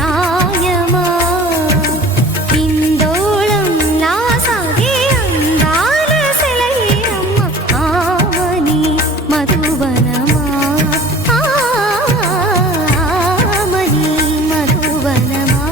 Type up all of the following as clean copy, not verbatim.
ప్రాయమా ఇందోళం లాసాగే అందాల సెలయేరమ్మ ఆమని మధువనమా ఆమని మధువనమా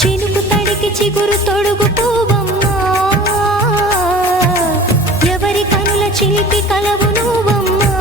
చినుకు తడికి చిగురు తొడుగు పూవమ్మా ఎవరి కనుల చిలిపి కలవు నువ్వమ్మా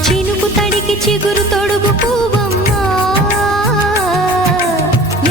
చినుకు తడికి చిగురు తొడుగు పూవమ్మా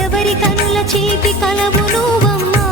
ఎవరి కనుల చిలిపి కలవు నువ్వమ్మా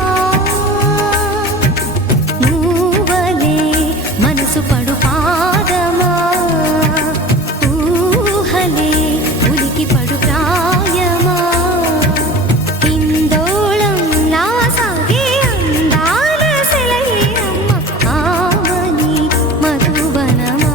నువ్వలే మనసు పడు పాదమా ఊహలే ఉలికి పడు ప్రాయమా ఇందోళం లాసాగే అందాల సెలయేరమ్మ ఆమని మధువనమా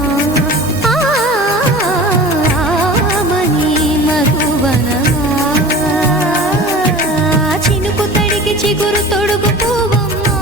ఆమని మధువనమా చినుకు తడికి చిగురు తొడుగు పూవమ్మా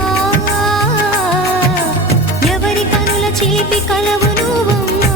ఎవరి కనుల చిలిపి కలవు నువ్వమ్మా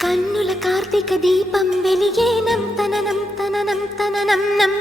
కన్నుల కార్తీక దీపం వెలిగేనం తననం తననం తననం నం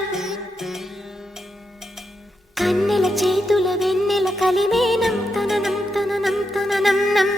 కన్నెల చేతుల వెన్నెల కలిమేనం తననం తననం తననం నం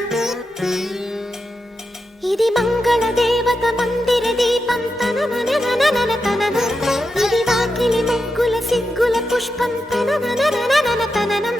ఇది మంగళ దేవత మందిర దీపం తనననననన తననం ఇది వాకిలి ముగ్గుల సిగ్గుల పుష్పం తనననననన తననం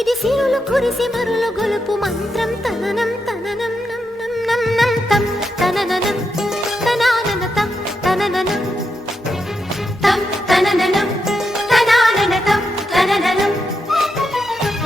ఇది సిరులు కురిసి మరులు గొలుపు మంత్రం తననం తననం నం నం నం నం తం తనననం తనానన తం తనననం తం తనననం తనానన తం తనననం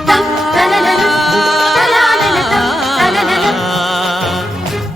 తం తనననం తనానన తం తనననం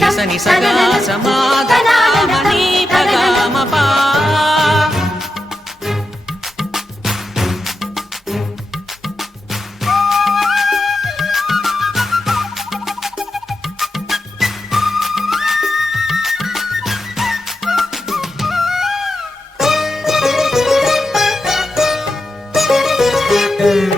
నిసని సగా సమాగమని పగమపా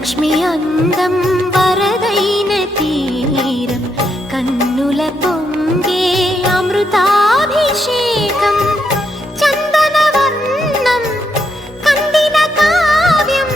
వరలక్ష్మి అందం వరదైన తీరం కన్నుల పొంగే అమృతాభిషేకం చందనవర్ణం కందిన కావ్యం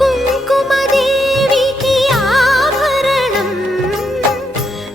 కుంకుమదేవికి ఆభరణం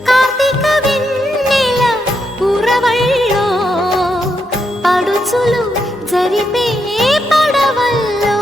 కార్తీక వెన్నెల పురవళ్ళో పడుచులు జరిపే పడవల్లో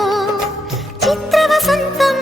చిత్రవసంతం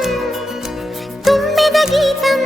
తుమ్మెద గీతం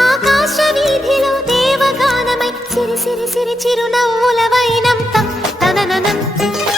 ఆకాశ వీధిలో దేవగానమై సిరి సిరి సిరి చిరునవ్వుల వైనం తం తనననం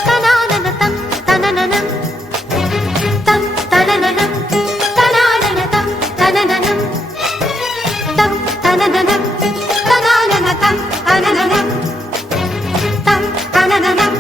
తనానన తం తనననం తం తనననం తనానన తం తనననం తం తనననం తనానన తం తనననం తం తనననం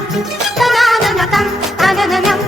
తనానన తం తనననం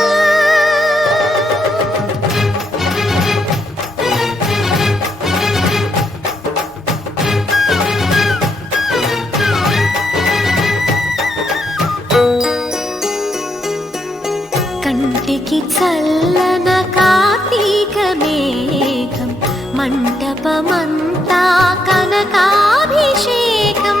కంటికి చల్లన కార్తీక మేఘం మంటపమంతా కనకాభిషేకం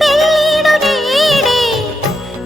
పెళ్ళిడు నేడే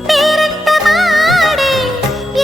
పేరంటమాడే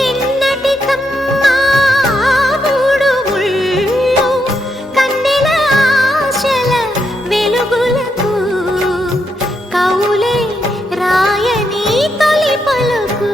ఎన్నటికమ్మా మూడు ముళ్ళు కన్నెల ఆశల వెలుగులకు కౌలే రాయని తొలి పలుకు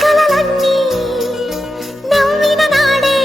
కలలన్నీ నవ్విన నాడే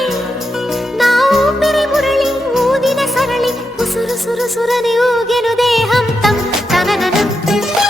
నా ఊపిరి మురళి ఊదిన సరళి ఉసురు సురు సురని ఊగెను దేహం తం తనననం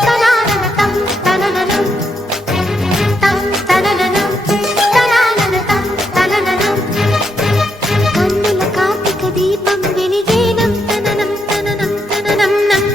తనానన తం తనననం తం తనననం తనానన తం తనననం కన్నుల కార్తీక దీపం వెలిగేనం తననం తననం తననం నం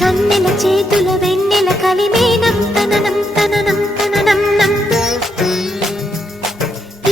కన్నెల చేతుల వెన్నెల కలిమేనం తననం తననం తననం నం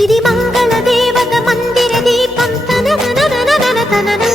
ఇది మంగళ దేవత మందిర దీపం తనననననన తననం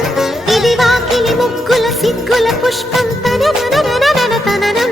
ఇది వాకిలి ముగ్గుల సిగ్గుల పుష్పం తనననననన తననం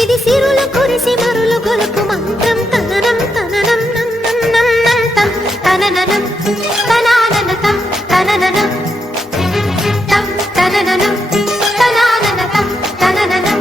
ఇది సిరుల కురిసి మరులు గొలుపు మంత్రం తననం తననం నన్నం నన్నం తం తనననం తనానన తం తనననం తం తనననం తనానన తం తనననం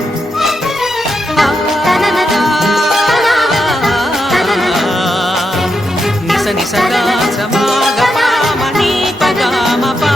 నిస నిసగా సమాగమని పగమపా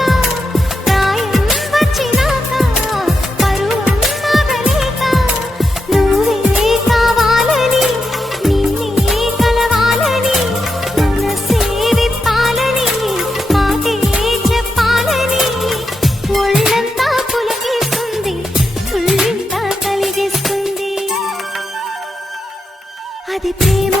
అది ప్రేమో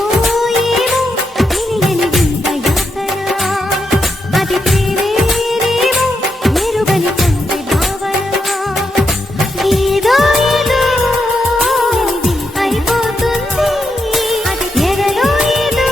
ఏమో తెలియని వింత యాతన అది ప్రేమేనేమో ఎరుగని కంటి భావన ఏదో ఏదో అయిపోతుంది అది ఎదలో ఏదో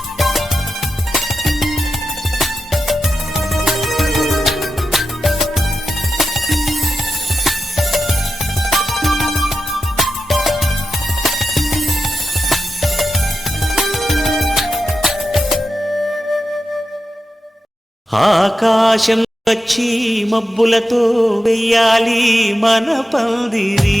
ఆకాశం వచ్చి మబ్బులతో వెయ్యాలి మన పందిరి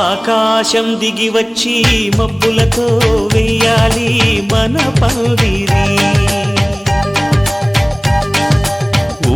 ఆకాశం దిగి వచ్చి మబ్బులతో వెయ్యాలి మన పందిరి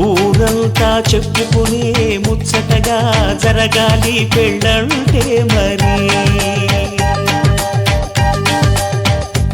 ఊరంతా చెప్పుకునే ముచ్చటగా జరగాలి పెళ్ళంటే మరి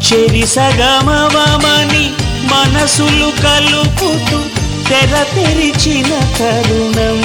చెరిసగమవమని మనసులు కలుపుతూ తెర తెరిచిన తరుణం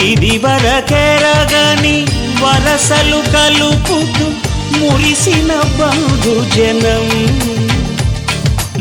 ఇది వరకెరగని వరసలు కలుపుతూ మురిసిన బంధుజనం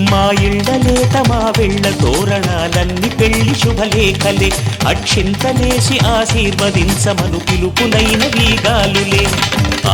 మా ఇళ్ళలేత మా వెళ్ళ తోరణాలన్నీ పెళ్లి శుభలేఖలే అక్షింతలేసి ఆశీర్వదించమను పిలుపునైన వీగాలులే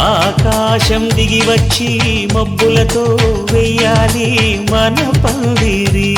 ఆకాశం దిగి వచ్చి మబ్బులతో వెయ్యాలి మన పందిరి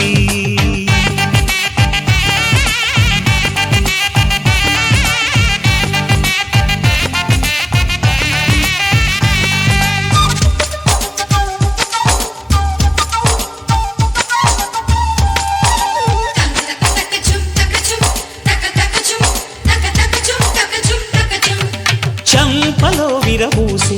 చంపలో విరబూసి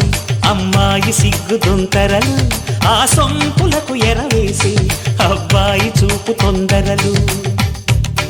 అమ్మాయి సిగ్గు దొంతరలు ఆ సొంపులకు ఎరవేసి అబ్బాయి చూపు తొందరలు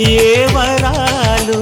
ఏ వరాలు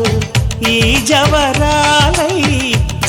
ఈ జవరాలై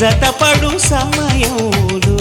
జతపడు సమయంలో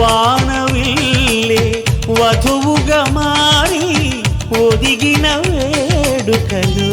వానవిల్లే వధువుగా మారి ఒదిగిన వేడుకలు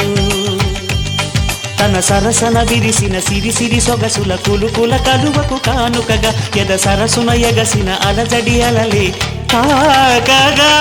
తన సరసన విరిసిన సిరిసిరి సొగసుల కులుకుల కలువకు కానుకగా ఎద సరసున ఎగసిన అలజడి అలలే కాకగా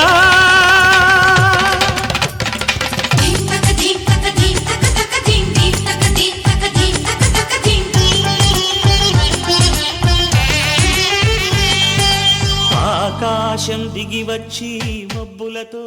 ఆకాశం దిగి వచ్చి మబ్బులతో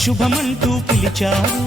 శుభమంటూ పిలిచారు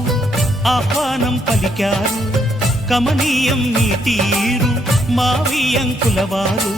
ఆహ్వానం పలికారు కమనీయం మీ తీరు మావి అంకులవారు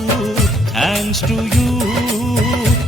thanks to you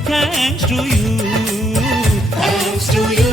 thanks to you thanks to you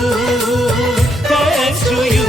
thanks to you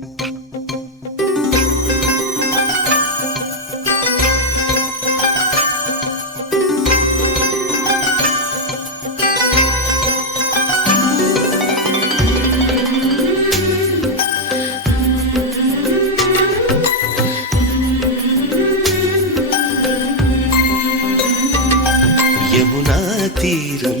తీరం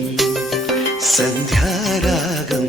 సంధ్యారాగం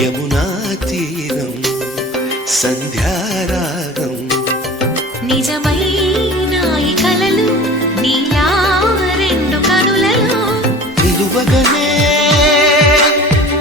యమునా తీరం సంధ్యారాగం నిజమైన ఈ కలలు నీలా రెండు కనులలో నిలువగనే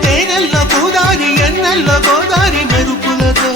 తేనెల్ల గోదారి ఎన్నెల్ల గోదారి మెరుపులతో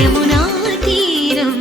యమునా తీరం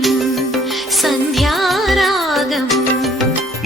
సంధ్యారాగం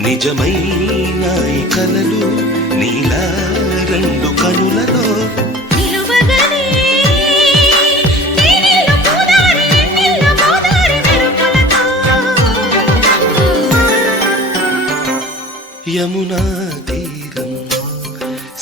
నిజమైన ఈ కలలు నీలా రెండు కనులలో నిలువగనే తేనెల గోదారి ఎన్నెల గోదారి మెరుపులతో యమునా తీరం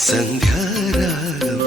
సంధ్యారాగం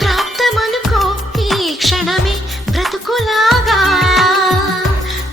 ప్రాప్తమనుకో ఈ క్షణమే బ్రతుకులాగా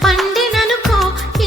పండిననుకో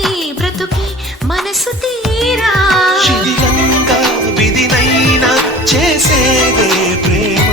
ఈ బ్రతుకి మనసు తీరా శిథిలంగా విధినైనా చేసేదే ప్రేమ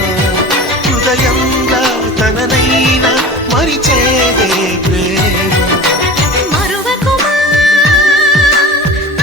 హృదయంగా తననైనా మరిచేదే ప్రేమ మరువకుమా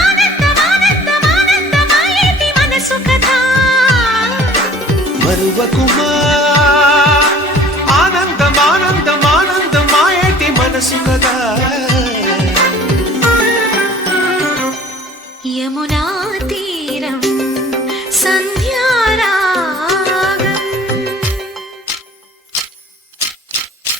ఆనందమానందమానందమాయేటి మనసు కథ మరువకుమా ఆనందమానందమానందమాయేటి మనసు కదా యమునా తీరం సంధ్యారాగం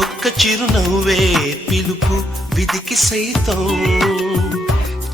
ఒక్క చిరునవ్వే పిలుపు విధికి సైతం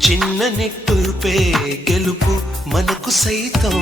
చిన్న నిట్టూర్పే గెలుపు మనకు సైతం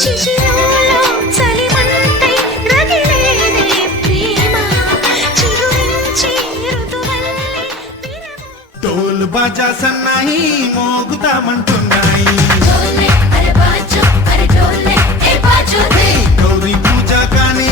శిశిరంలో చలిమంటై రగిలేదే ప్రేమ చిగురించి ఋతువల్లే విరము టోలు బాజా సన్నాయి మోగుతామంటున్నాయి డోలే అరే బాజో అరే డోలే ఏ బాజో దే గౌరీ పూజ కానీ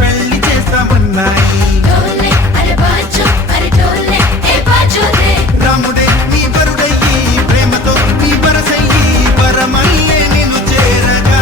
పెళ్లి చేస్తామన్నాయి డోలే అరే బాజో అరే డోలే ఏ బాజో దే రాముడే నీ బరుడయ్యి ప్రేమతో నీ బరసయ్యి పరమల్లే నిన్ను చేరగా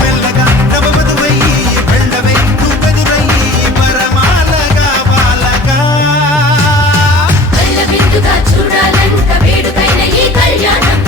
మెల్లగా నవవధువయ్యి వెళ్ళవే నువ్వెదురయ్యి పరమాలగా బాలగా కళ్ళ విందుగా చూడాలంట వేడుకైన ఈ కళ్యాణం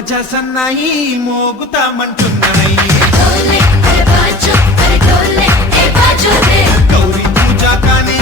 బాజా సన్నాయి మోగుతామంటున్నాయి ढोले अरे बाजो अरे ढोले ए बाजो रे గౌరీ పూజ కానీ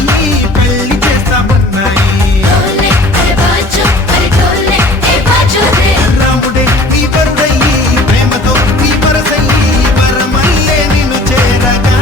పెళ్లి చేస్తామన్నాయి ढोले अरे बाजो अरे ढोले ए बाजो रे రాముడే నీ వరుడయ్యి ప్రేమతో నీ వరసయ్యి వరమల్లే నిన్ను చేరగా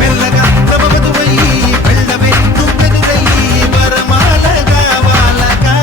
మెల్లగా తమ వధువయ్యి వెళ్ళవే నువ్వెదురయ్యి వరమాలగా వాలగా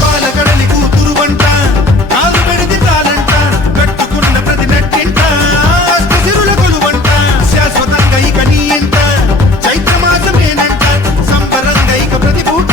పాలకడలి కూతురు వంట కాలు పెడితే చాలంట కట్టుకున్న ప్రతి నట్టింట సిరుల కొలువంట శాశ్వతంగా ఇక నీ ఇంట చైత్రమాసమేనంట సంబరంగా ఇక ప్రతి పూట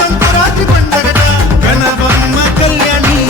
సంకురాత్రి పండగట గణబొమ్మ కళ్యాణి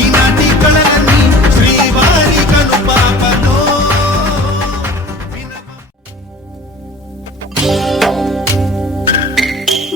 ఈనాటి కళలన్నీ శ్రీవారి కనుపాపలో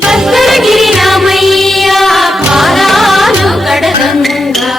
భద్రగిరి రామయ్య పారాలు కడగంగా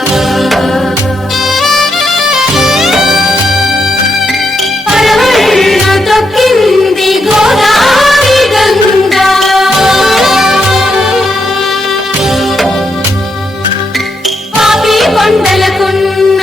పరవళ్ళ తొక్కింది గోదావరి గంగా పాపి కొండలకున్న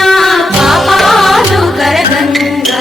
పాపాలు కరగంగా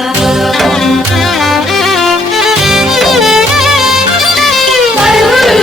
పరుగులు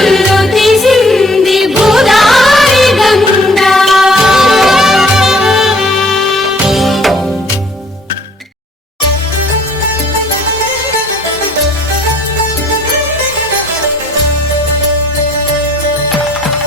తీసింది గోదావరి గంగా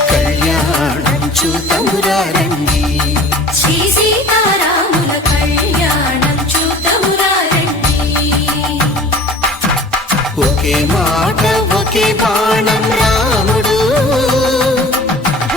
కళ్యాణం చూతమురారండి శ్రీ సీతారాముల కళ్యాణం చూతమురా రండి ఒకే మాట ఒకే బాణం రాముడు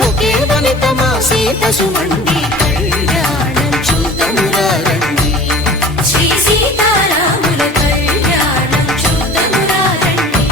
ఒకే వనిత మా సీత సుమండి కళ్యాణం చూతమురారండి శ్రీ సీతారాముల కళ్యాణం చూతమురా రండి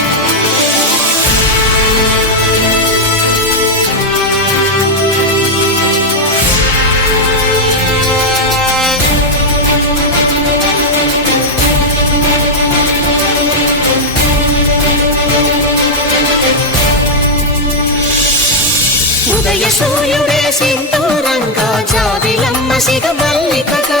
ఉదయ సూర్యుడే సింధూరంగా జాబిలమ్మ సిగ మల్లికగా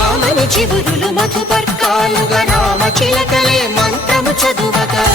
ఆమని చివురులు మధుపర్కాలుగా రామ చిలకలే మంత్రము చదువగా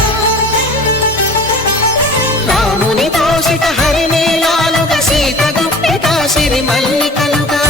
రాముని దోసిట హరినీలాలుగా సీత గుప్పిట సిరి మల్లికలుగా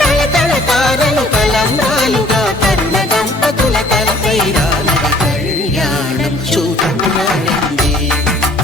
తల తల తారలు కలంబాలుగా తరుణ దంపతుల తలపైరాలుగా కళ్యాణం చూడమురారండి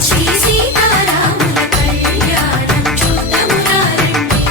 శ్రీ సీతారాముల కళ్యాణం చూతమురా రండి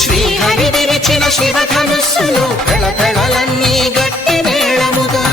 శ్రీహరి విరిచిన శివధనుస్సులు కళకళలన్నీ గట్టి మేళముగా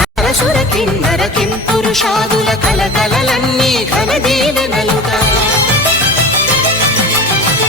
నరసుర కిన్నర కింపురుషాదుల కలకలలన్నీ ఘన దీవెనలుగా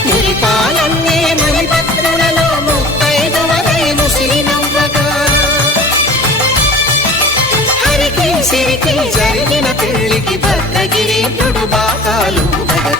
మురిపాలన్నీ మణిపత్రులలో ముత్తైదువలై ముసినవ్వగా హరికి సిరికి జరిగిన పెళ్లికి భద్రగిరి నుడు బాకాలు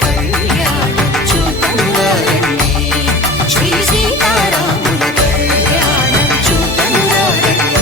కళ్యాణం చూతమురారండి శ్రీ సీతారాముల కళ్యాణం చూతమురారండి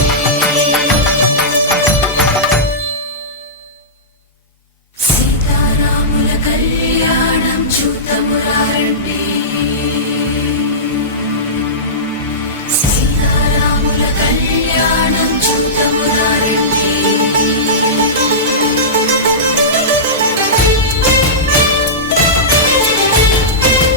సీతారాముల కళ్యాణం చూతమురా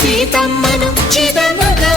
సీతమ్మను చిదమగా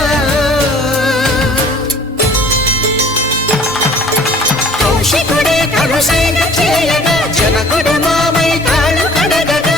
కౌశికుడే కరుసైన చేయగా జనకుడు మామై తాడు అడగగా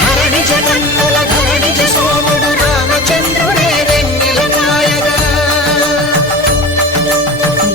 ధరణి జగన్నుల ధరణి సోముడు రామచంద్రుడే వెన్నెల నాయగా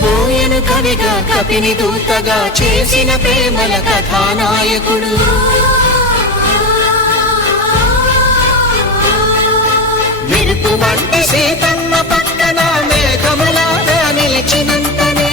బోయను కవిగా కపిని దూతగా చేసిన ప్రేమల కథానాయకుడు మెరుపు వంటి సీతమ్మ పక్కన మేఘములాగా నిలిచినంతనే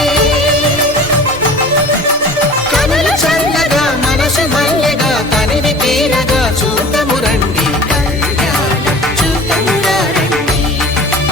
కనులు చల్లగా మనసు మల్లెగా తనివి తీరగా చూతము రండి కళ్యాణం చూతమురా రండి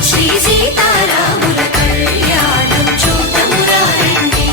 శ్రీ సీతారాముల కళ్యాణం చూతమురా రండి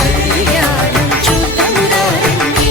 కళ్యాణం చూతమురా రండి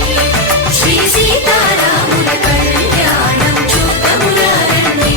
శ్రీ సీతారాముల కళ్యాణం చూతమురా రండి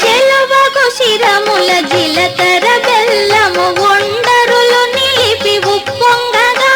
చెలవగు శిరముల జిలకర బెల్లము ఒండరులు నిలిపి ఉప్పొంగగా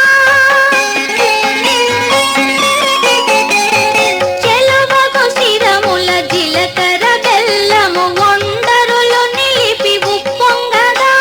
చెలవగు శిరముల జిలకర బెల్లము ఒండరులు నిలిపి ఉప్పొంగగా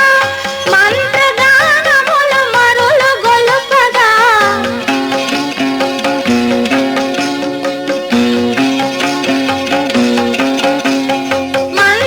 మంత్రగానముల మరులు గొలుపగా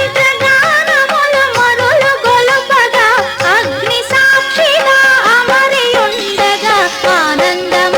మంత్రగానముల మరులు గొలుపగా అగ్ని సాక్షిగా అమరి ఉండగా ఆనందమానందమాయెను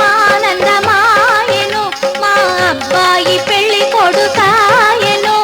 మా అబ్బాయి పెళ్లి కొడుకాయెను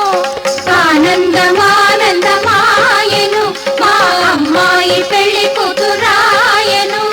ఆనందమానందమాయెను మా అమ్మాయి పెళ్లి కూతురాయెను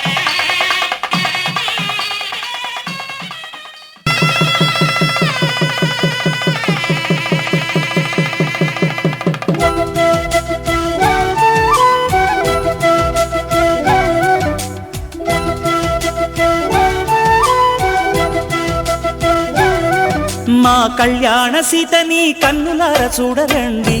మా కళ్యాణ సీతని కన్నులార చూడరండి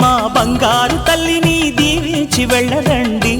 మా బంగారు తల్లిని దీవించి వెళ్ళరండి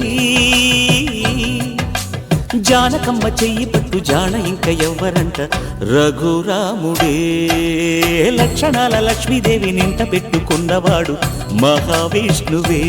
జానకమ్మ చెయ్యి పట్టు జాన ఇంక ఎవ్వరంట రఘురాముడే లక్షణాల లక్ష్మీదేవి నింట పెట్టుకున్నవాడు మహావిష్ణువే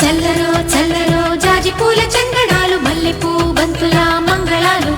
చల్లరో చల్లరో జాజి పూల చందనాలు మల్లెపూ బంతుల మంగళాలు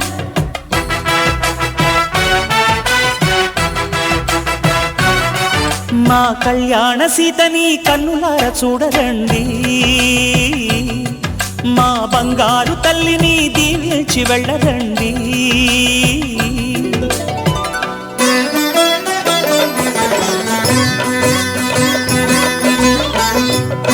మా కళ్యాణ సీతని కన్నులార చూడరండి మా బంగారు తల్లిని దీవించి వెళ్ళరండి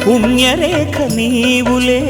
పుణ్యరేఖ నీవులే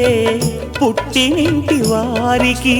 పుట్టినింటి వారికి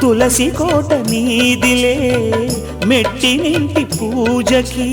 తులసి కోట నీదిలే మెట్టినింటి పూజకి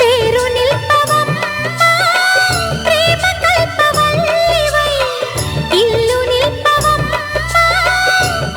పేరు నిల్పవమ్మా ప్రేమ కల్పవల్లివై ఇల్లు నిల్పవమ్మా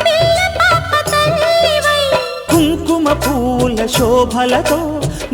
పిల్ల పాప తల్లివై కుంకుమ పూల శోభలతో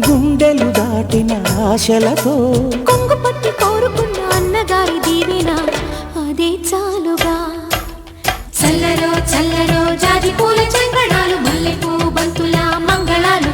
గుండెలు దాటిన ఆశలతో కొంగు పట్టి కోరుకున్న అన్నగారి దీవెన అదే చాలుగా చల్లరో చల్లరో జాజి పూల చందనాలు మల్లెపూ బంతుల మంగళాలు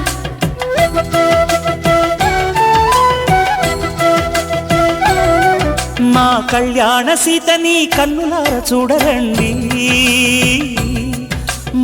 మా కళ్యాణ సీతని కన్నులార చూడరండి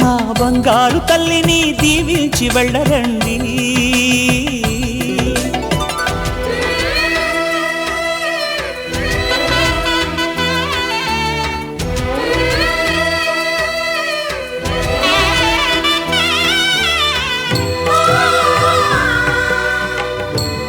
మా బంగారు తల్లిని దీవించి వెళ్ళరండి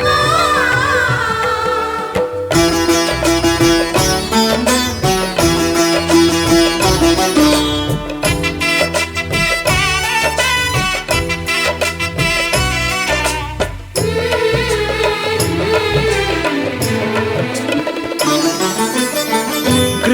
ఆ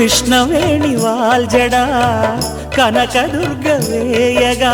కృష్ణవేణి వాల్జడా కనకదుర్గ వేయగా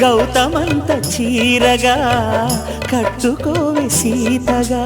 గౌతమంత చీరగా కట్టుకోవి సీతగా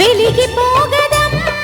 వెలిగిపోగదమ్మా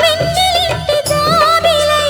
వెన్నెలింటి జాబిలై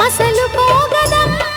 మసలుపోగదమ్మా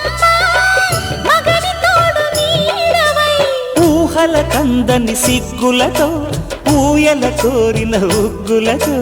మగని తోడు నీడవై ఊహల కందని సిగ్గులతో ఊయల కోరిన ఉగ్గులతో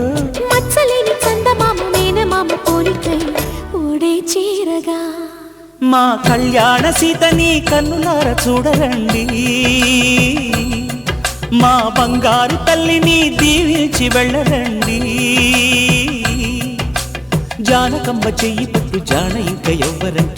మచ్చలేని చందమామ మేనమామ పోలికై ఊడే చీరగా మా కళ్యాణ సీతని కన్నులార చూడరండి మా బంగారు తల్లిని దీవించి వెళ్ళరండి జానకమ్మ చెయ్యి పట్టు జాన ఇంక ఎవ్వరంట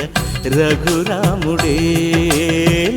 రఘురాముడే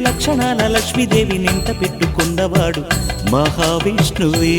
లక్షణాల లక్ష్మీదేవి నింట పెట్టుకున్నవాడు మహావిష్ణువే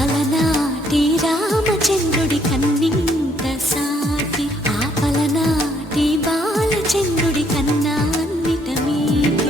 అలనాటి రామచంద్రుడి కన్నింత సాటి ఆపలనాటి బాలచంద్రుడి కన్నా అన్నిట మీది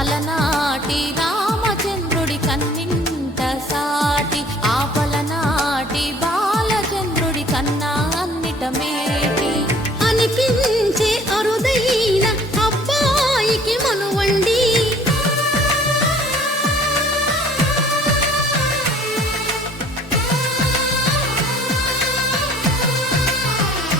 అలనాటి రామచంద్రుడి కన్నింత సాటి ఆపలనాటి బాలచంద్రుడి కన్నా అన్నిట మేటి అనిపించే అరుదైన అబ్బాయికి మనువండి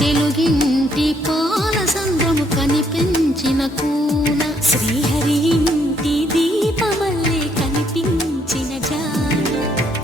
తెలుగింటి పాల సంద్రము కనిపించిన కూన శ్రీహరి ఇంటి దీపమల్లే కనిపించిన జాన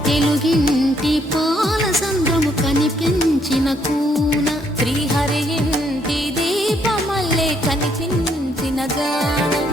తెలుగింటి పాల సంద్రము కనిపించిన కూన శ్రీహరి ఇంటి దీపమల్లే కనిపించిన గానం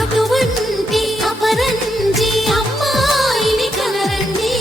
అటువంటి అపరంజి అమ్మాయిని కనరండి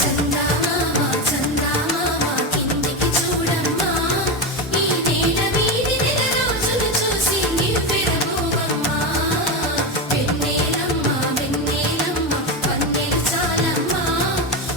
చందమామ చందమామ కిందికి చూడమ్మా ఈ నేల వీధి నెల రోజులు చూసి నివ్వెరపోవమ్మా వెన్నెలమ్మ వెన్నెలమ్మ వన్నెలు చాలమ్మా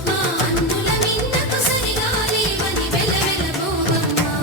మా అన్నుల నిన్నకు సరిగా లేవని వెలవెలబోవమ్మా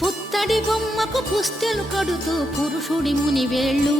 పుత్తడి బొమ్మకు పుస్తెలు కడుతూ పురుషుడి ముని వేళ్ళు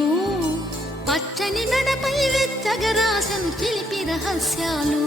పచ్చని నడపై వెచ్చగరాసను చిలిపి రహస్యాలు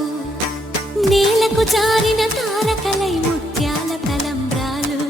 నేలకు జారిన తారకలై ముత్యాల తలంబ్రాలు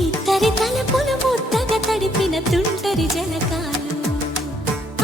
ఇద్దరి తలపులు ముద్దగా తడిపిన తుంటరి జలకాలు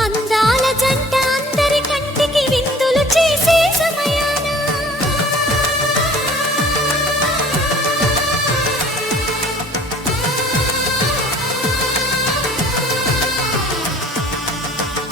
అందాల జంట అందరి కంటికి విందులు చేసే సమయాన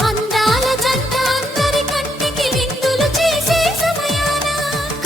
అందాల జంట అందరి కంటికి విందులు చేసే సమయాన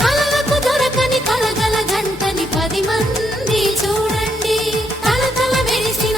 కలలకు దొరకని కలగల జంటని 10 మంది చూడండి తల తల మెరిసి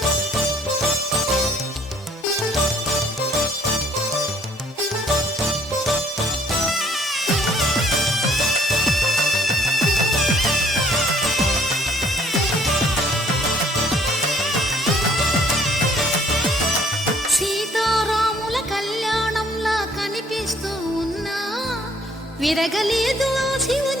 విరగలేదు ఆ శివుని